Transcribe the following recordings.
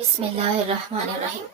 بسم اللہ الرحمن الرحیم۔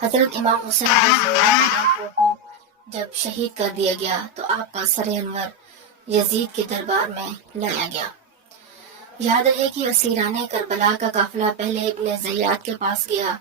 حضرت امام حسین رضی اللہ عنہ کو جب شہید کر دیا گیا تو آپ کا سر انور یزید کے دربار میں لایا گیا۔ یاد رہے کہ اسیران کربلا کا قافلہ پہلے ابن زیاد کے پاس گیا۔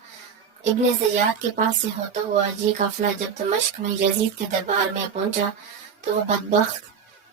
ابن زیاد کے پاس سے ہوتا ہوا یہ قافلہ جب دمشق میں یزید کے دربار میں پہنچا تو وہ بدبخت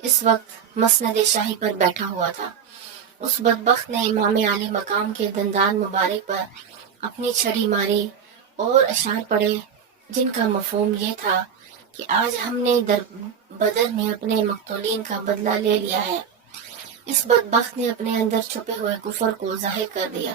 اس وقت مسند شاہی پر بیٹھا ہوا تھا۔ اس بدبخت نے امام عالی مقام کے دندان مبارک پر اپنی چھڑی ماری اور اشعار پڑھے جن کا مفہوم یہ تھا کہ آج ہم نے بدر میں اپنے مقتولین کا بدلہ لے لیا ہے۔ اس بدبخت نے اپنے اندر چھپے ہوئے کفر کو ظاہر کر دیا۔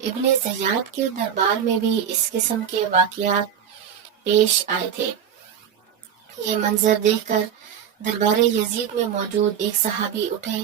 ابن زیاد کے دربار میں بھی اس قسم کے واقعات پیش آئے تھے۔ یہ منظر دیکھ کر دربار یزید میں موجود ایک صحابی اٹھے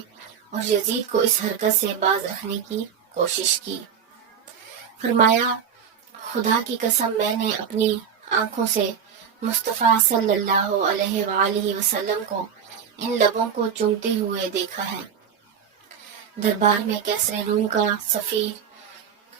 اور یزید کو اس حرکت سے باز رکھنے کی کوشش کی۔ فرمایا، خدا کی قسم میں نے اپنی آنکھوں سے مصطفیٰ صلی اللہ علیہ وآلہ وسلم کو ان لبوں کو چومتے ہوئے دیکھا ہے۔ دربار میں کیسر روم کا سفیر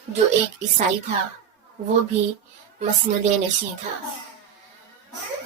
جو ایک عیسائی تھا وہ بھی مسند نشین تھا۔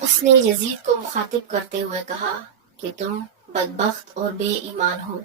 اس نے یزید کو مخاطب کرتے ہوئے کہا کہ تم بدبخت اور بے ایمان ہو۔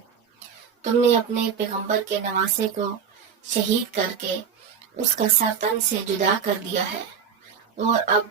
تم نے اپنے پیغمبر کے نواسے کو شہید کر کے اس کا سر تن سے جدا کر دیا ہے اور اب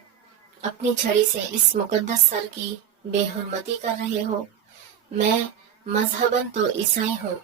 اپنی چھڑی سے اس مقدس سر کی بے حرمتی کر رہے ہو۔ میں مذہباً تو عیسائی ہوں،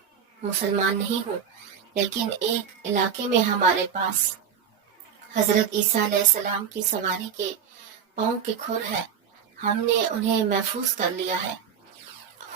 مسلمان نہیں ہوں، لیکن ایک علاقے میں ہمارے پاس حضرت عیسیٰ علیہ السلام کی سواری کے پاؤں کے کھر ہے، ہم نے انہیں محفوظ کر لیا ہے۔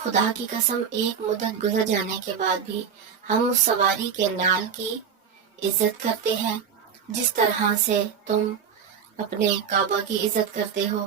خدا کی قسم ایک مدت گزر جانے کے بعد بھی ہم اس سواری کے نال کی عزت کرتے ہیں جس طرح سے تم اپنے کعبہ کی عزت کرتے ہو۔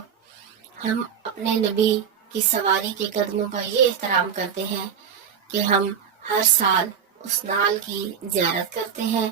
ہم اپنے نبی کی سواری کے قدموں کا یہ احترام کرتے ہیں کہ ہم ہر سال اس نال کی زیارت کرتے ہیں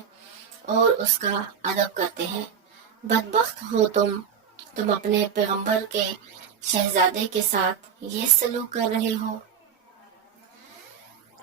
اور اس کا ادب کرتے ہیں۔ بدبخت ہو تم اپنے پیغمبر کے شہزادے کے ساتھ یہ سلوک کر رہے ہو۔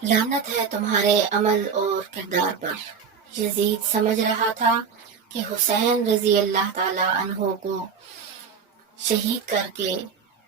لعنت ہے تمہارے عمل اور کردار پر۔ یزید سمجھ رہا تھا کہ حسین رضی اللہ تعالی عنہ کو شہید کر کے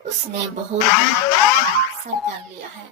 اس نے بہت سر کر لیا ہے۔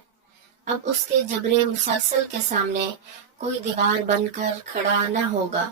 اب اس کے جبر مسلسل کے سامنے کوئی دیوار بن کر کھڑا نہ ہوگا۔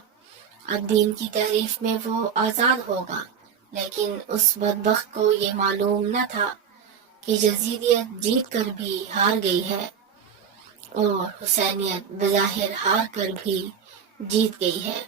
اب دین کی تحریف میں وہ آزاد ہوگا، لیکن اس بدبخت کو یہ معلوم نہ تھا کہ یزیدیت جیت کر بھی ہار گئی ہے اور حسینیت بظاہر ہار کر بھی جیت گئی ہے۔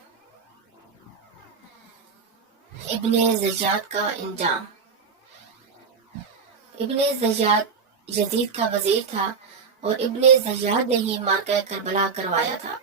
ابن زیاد کا انجام۔ ابن زیاد یزید کا وزیر تھا اور ابن زیاد نے ہی معرکہ کربلا کروایا تھا۔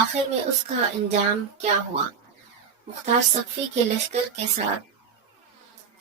آخر میں اس کا انجام کیا ہوا؟ مختار سقفی کے لشکر کے ساتھ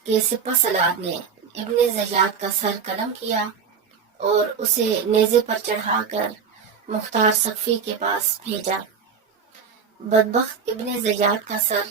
کے سپہ سالار نے ابن زیاد کا سر قلم کیا اور اسے نیزے پر چڑھا کر مختار سقفی کے پاس بھیجا۔ بدبخت ابن زیاد کا سر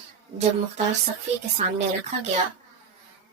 جب مختار سقفی کے سامنے رکھا گیا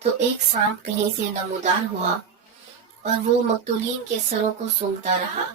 تو ایک سانپ کہیں سے نمودار ہوا اور وہ مقتولین کے سروں کو سونگھتا رہا۔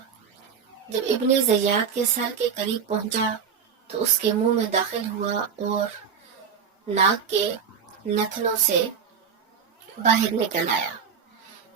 جب ابن زیاد کے سر کے قریب پہنچا تو اس کے منہ میں داخل ہوا اور ناک کے نتنوں سے باہر نکل آیا۔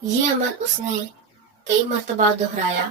یہ عمل اس نے کئی مرتبہ دہرایا،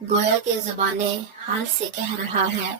گویا کہ زبان حال سے کہہ رہا ہے،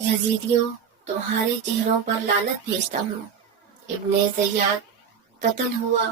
یزیدیوں تمہارے چہروں پر لعنت بھیجتا ہوں۔ ابن زیاد قتل ہوا،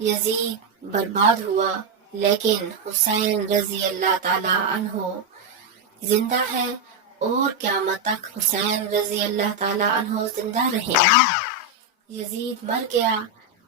یزید برباد ہوا، لیکن حسین رضی اللہ تعالی عنہ زندہ ہے اور قیامت تک حسین رضی اللہ تعالی عنہ زندہ رہے گا۔ یزید مر گیا،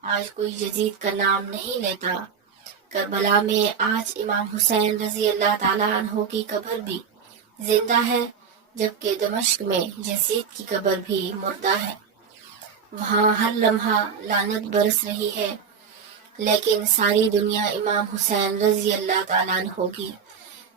آج کوئی یزید کا نام نہیں لیتا۔ کربلا میں آج امام حسین رضی اللہ تعالی عنہ کی قبر بھی زندہ ہے، جبکہ دمشق میں یزید کی قبر بھی مردہ ہے۔ وہاں ہر لمحہ لعنت برس رہی ہے، لیکن ساری دنیا امام حسین رضی اللہ تعالیٰ عنہ کی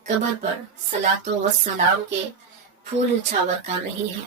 قبر پر صلاۃ و سلام کے پھول نچھاور کر رہی ہے۔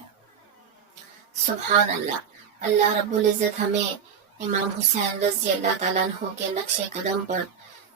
سبحان اللہ۔ اللہ رب العزت ہمیں امام حسین رضی اللہ تعالیٰ عنہ کے نقش قدم پر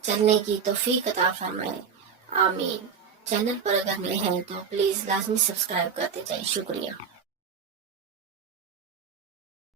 چلنے کی توفیق عطا فرمائے، آمین۔ چینل پر اگر نئے ہیں تو پلیز لازمی سبسکرائب کرتے جائیں، شکریہ۔